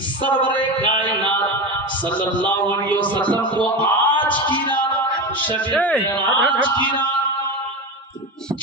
سرور کائنات صلی اللہ علیہ وسلم کو آج کی رات شب معراج کی رات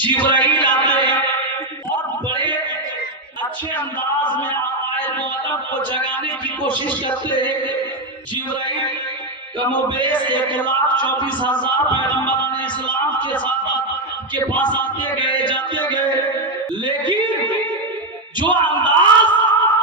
جبرائیل آتے ہیں اور بڑے اچھے انداز میں آقائے دو عالم کو جگانے کی کوشش کرتے ہیں۔ جبرائیل کم و بیش 1,24,000 پیغمبران اسلام کے ساتھ کے پاس آتے گئے جاتے گئے، لیکن جو انداز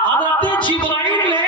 حضرت جبرائیل نے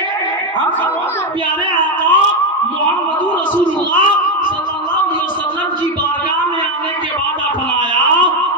ہم سب کو پیارے آقا محمد رسول اللہ صلی اللہ علیہ وسلم کی بارگاہ میں آنے کے بعد اپنایا،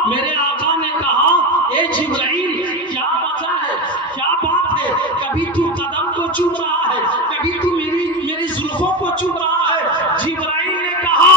میرے آقا نے کہا اے جبرائیل کیا وجہ ہے، کیا بات ہے، کبھی تو قدم کو چوم رہا ہے، کبھی تو میری زلفوں کو چوم رہا ہے۔ جبرائیل نے کہا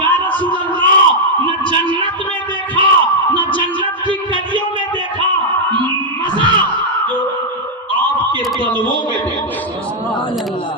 یا رسول اللہ نہ جنت میں دیکھا نہ جنت کی گلیوں میں دیکھا مزہ جو آپ کے تلووں میں دیکھا۔ سبحان اللہ۔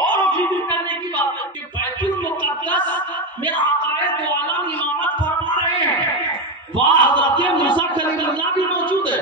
اور فکر کرنے کی بات ہے کہ بیت المقدس میں آقائے دو عالم امامت فرما رہے ہیں، وہاں حضرت موسیٰ خلیل اللہ بھی موجود ہے،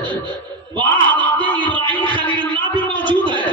وہاں حضرت ابراہیم خلیل اللہ بھی موجود ہے،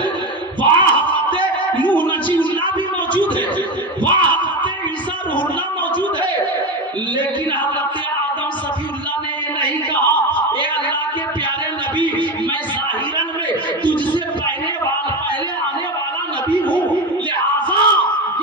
وہاں حضرت نوح نجی اللہ بھی موجود ہے، وہاں حضرت عیسیٰ روح اللہ موجود ہے، لیکن حضرت آدم صفی اللہ نے یہ نہیں کہا اے اللہ کے پیارے نبی میں ظاہراً میں تجھ سے پہلے آنے والا نبی ہوں، لہٰذا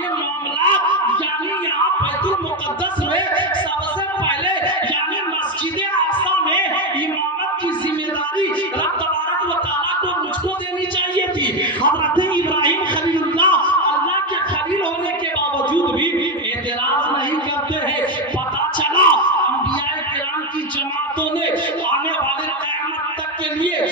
یہ معاملات یعنی یہاں بیت المقدس میں سب سے پہلے یعنی مسجد اقصی میں امامت کی ذمہ داری رب تبارک و تعالیٰ کو مجھ کو دینی چاہیے تھی۔ حضرت ابراہیم خلیل اللہ کے خلیل ہونے کے باوجود بھی اعتراض نہیں کرتے ہیں۔ پتہ چلا انبیاء کرام کی جماعتوں نے آنے والے قیامت تک کے لیے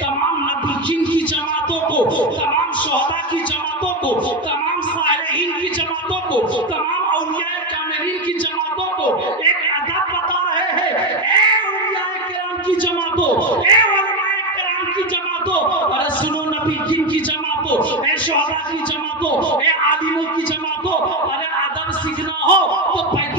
تمام نبیین کی جماعتوں کو، تمام شہداء کی جماعتوں کو، تمام صالحین کی جماعتوں کو، تمام اولیاء کاملین کی جماعتوں کو ایک ادب بتا رہے ہیں، اے اولیاء کرام کی جماعتوں، اے علماء کرام کی جماعتوں، ارے سنو نبیین کی جماعتوں، اے شہداء کی جماعتوں، اے عالموں کی جماعتوں، ارے ادب سیکھنا ہو تو بیت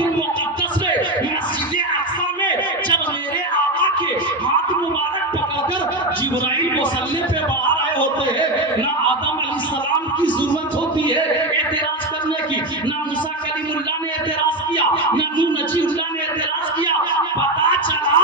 المقدس میں مسجد اقصی میں جب میرے آقا کے ہاتھ مبارک پکڑ کر جبرائیل مصلی پہ بڑھا رہے ہوتے ہیں، نہ آدم علیہ السلام کی ضرورت ہوتی ہے اعتراض کرنے کی، نہ موسیٰ کلیم اللہ نے اعتراض کیا، نہ نوح نجی اللہ نے اعتراض کیا۔ پتا چلا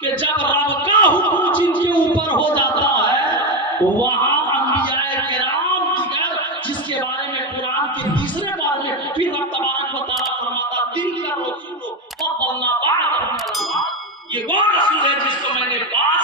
کہ جب رب کا حکم جن کے اوپر ہو جاتا ہے وہاں انبیاء کرام دیگر جس کے بارے میں قرآن کے تیسرے بارے میں پھر رب تبارک و تعالیٰ فرماتا دل کا رسول فضلنا بعضهم علی بعض، یہ وہ رسول ہے جس کو میں نے بعض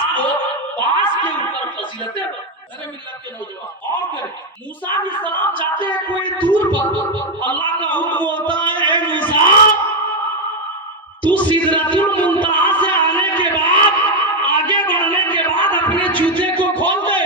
کے اوپر فضیلتیں میرے ملت کے نوجوان۔ اور پھر موسیٰ علیہ السلام جاتے ہیں کوئی دور پر، اللہ کا حکم ہوتا ہے اے موسیٰ تو سدرۃ المنتہا سے آنے کے بعد آگے بڑھنے کے بعد اپنے جوتے کو کھول دے۔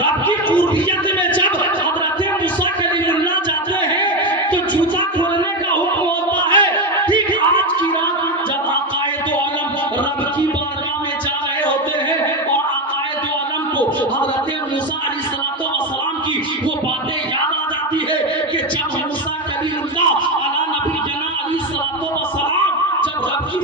رب کی قربیت میں جب حضرت موسیٰ کلیم اللہ جاتے ہیں تو جوتا کھولنے کا حکم ہوتا ہے۔ ٹھیک آج کی رات جب آقائے دو عالم رب کی بارگاہ میں جا رہے ہوتے ہیں اور آقائے دو عالم کو حضرت موسیٰ علیہ السلام کی وہ باتیں یاد آ جاتی ہے کہ جب موسیٰ کلیم اللہ علی نبی جنا علیہ السلام جب رب کی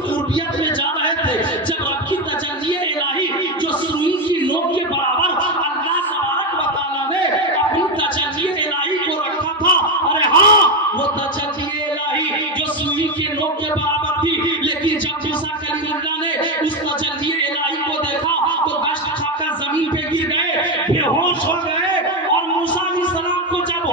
قربیت میں جا رہے تھے، جب رب کی تجلی الہی جو سوئی کی نوک کے برابر اللہ تبارک و تعالیٰ نے اپنی تجلی الہی کو رکھا تھا، ارے ہاں وہ تجلی الہی جو سوئی کے نوک کے برابر تھی، لیکن جب موسیٰ کلیم اللہ نے اس تجلی الہی کو دیکھا تو دشت کھا کر زمین پہ گر گئے، بے ہوش ہو گئے، اور موسیٰ علیہ السلام کو جب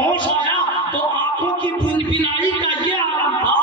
ہوش آیا تو آنکھوں کی بینائی کا یہ عالم تھا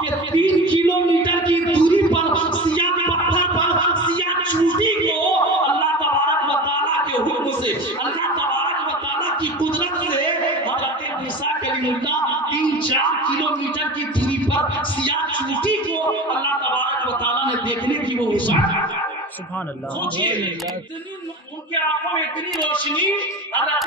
کہ 3 کلومیٹر کی دوری پر سیاہ پتھر پر سیاہ چوٹی کو اللہ تبارک و تعالیٰ کے حکم سے، اللہ تبارک و تعالیٰ کی قدرت سے حضرت موسیٰ کلیم اللہ 3-4 کلومیٹر کی دوری پر سیاہ چوٹی کو اللہ تبارک و تعالیٰ نے دیکھنے کی وہ وسعت۔ سبحان اللہ، سوچئے ان کے آنکھوں میں اتنی روشنی حضرت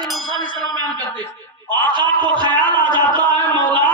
موسیٰ علیہ السلام بیان کرتے، آقا کو خیال آ جاتا ہے مولا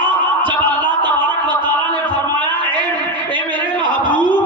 جب اللہ تبارک و تعالیٰ نے فرمایا اے میرے محبوب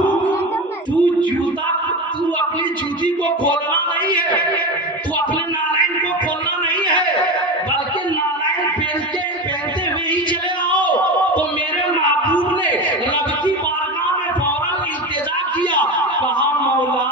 تو اپنی جوتی کو کھولنا نہیں ہے، تو اپنے نالین کو کھولنا نہیں ہے، بلکہ نالین پہنتے ہوئے ہی چلے آؤ۔ تو میرے محبوب نے رب کی بارگاہ میں فوراً التجا کیا، کہا مولا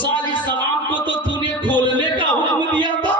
موسیٰ علیہ السلام کو تو تو نے کھولنے کا حکم دیا تھا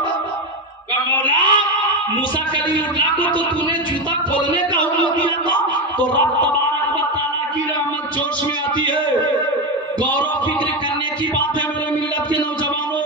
کہ مولا موسیٰ کلیم اللہ کو تو نے جوتا کھولنے کا حکم دیا تھا. تو رب تبارک و تعالیٰ کی رحمت جوش میں آتی ہے. غور و فکر کرنے کی بات ہے میرے ملت کے نوجوانوں,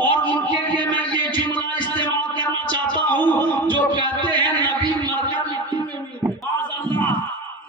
اور ان کے لیے میں یہ جملہ استعمال کرنا چاہتا ہوں جو کہتے ہیں نبی مر کر مٹی میں مل گئے.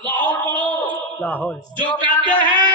لاہور پڑھو, جو کہتے ہیں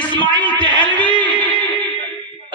اسماعیل دہلوی,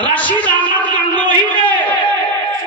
رشید احمد گنگوہی میں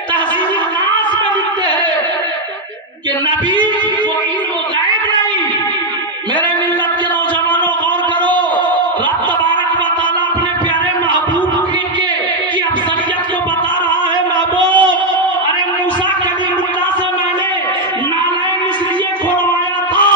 تہذیب الناس میں لکھتے ہیں کہ نبی کو علم و غیب نہیں. میرے ملت کے نوجوانوں غور کرو, رب تبارک و تعالیٰ اپنے پیارے محبوب کی افضلیت کو بتا رہا ہے. محبوب, ارے موسیٰ کلیم اللہ سے میں نے نالین اس لیے کھولوایا تھا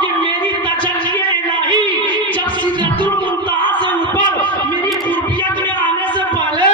کہ میری تجلی الہی جب سدرۃ المنتہا سے اوپر میری قربیت میں آنے سے پہلے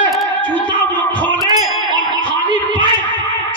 جوتا وہ کھولے اور خالی پیر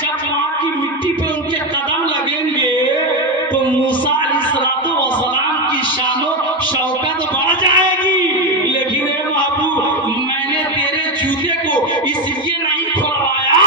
جب وہاں کی مٹی پہ ان کے قدم لگیں گے تو موسیٰ علیہ السلام کی شان و شوکت بڑھ جائے گی. لیکن اے محبوب, میں نے تیرے جوتے کو اس لیے نہیں کھلوایا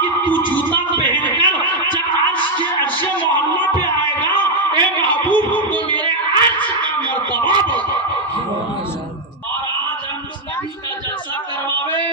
کہ تو جوتا پہن کر جب عرش محلہ پہ آئے گا اے محبوب تو میرے عرش کا مرتبہ بڑھے. اور آج ہم اس نبی کا جلسہ کرواوے,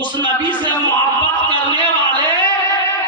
اس نبی سے محبت کرنے والے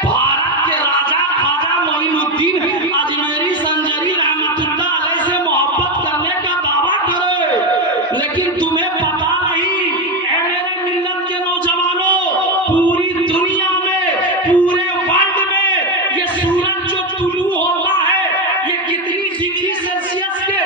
بھارت کے راجہ خواجہ معین الدین اجمیری سنجری رحمت اللہ علیہ سے محبت کرنے کا دعویٰ کرے. لیکن تمہیں پتا نہیں اے میرے ملت کے نوجوانوں, پوری دنیا میں, پورے ورلڈ میں یہ سورج جو طلوع ہوتا ہے یہ کتنی ڈگری سیلسیس کے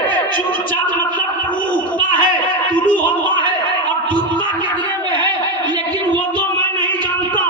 چند مطلب اگتا ہے, طلوع ہوتا ہے, اور ڈوبتا کتنے میں ہے لیکن وہ تو میں نہیں جانتا.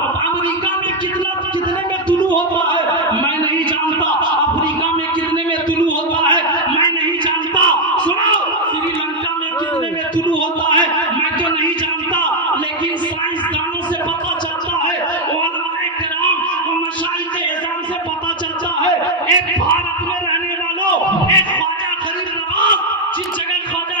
امریکہ میں کتنے میں طلوع ہوتا ہے میں نہیں جانتا, افریقہ میں کتنے میں طلوع ہوتا ہے میں نہیں جانتا, سنو سری لنکا میں کتنے میں طلوع ہوتا ہے میں تو نہیں جانتا. لیکن سائنسدانوں سے پتہ چلتا ہے, علماء کرام و مشائخ اعظام سے پتہ چلتا ہے. ایک بھارت میں رہنے والوں, ایک خواجہ غریب نواز جس جگہ خواجہ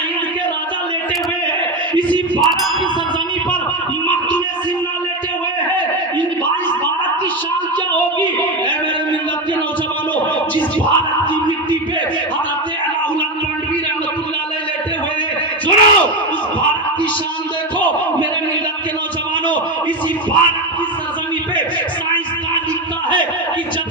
ہند کے راجہ لیٹے ہوئے ہیں, اسی بھارت کی سرزمین پر مقتول سمنا لیٹے ہوئے ہیں. ان بھارت کی شان کیا ہوگی اے میرے ملت کے نوجوانوں, جس بھارت کی مٹی پہ حضرت الہ اللہ رنڈوی رحمت اللہ علیہ لیٹے ہوئے ہیں. سنو, اس بھارت کی شان دیکھو میرے ملت کے نوجوانوں. اسی بھارت کی سرزمین پہ سائنسدان لکھتا ہے کہ جب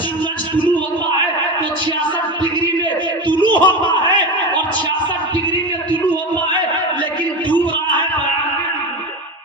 سورج طلوع ہوتا ہے تو 66 ڈگری میں طلوع ہوتا ہے اور 66 ڈگری میں طلوع ہوتا ہے لیکن ڈوب رہا ہے 92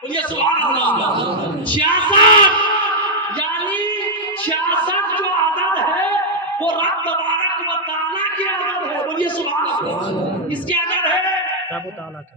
ڈگری. سبحان اللہ, 66 یعنی 66 جو عدد ہے وہ رب تبارک و تعالیٰ کی عدد ہے. بولیے سبحان اللہ. اس کی عدد ہے رب تعالیٰ کا.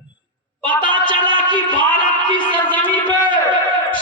پتا چلا کہ بھارت کی سرزمین پہ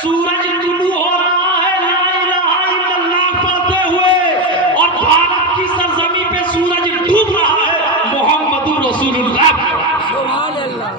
سورج طلوع ہو رہا ہے لا الہ الا اللہ پڑھتے ہوئے, اور بھارت کی سرزمین پہ سورج ڈوب رہا ہے محمد رسول اللہ. سبحان اللہ.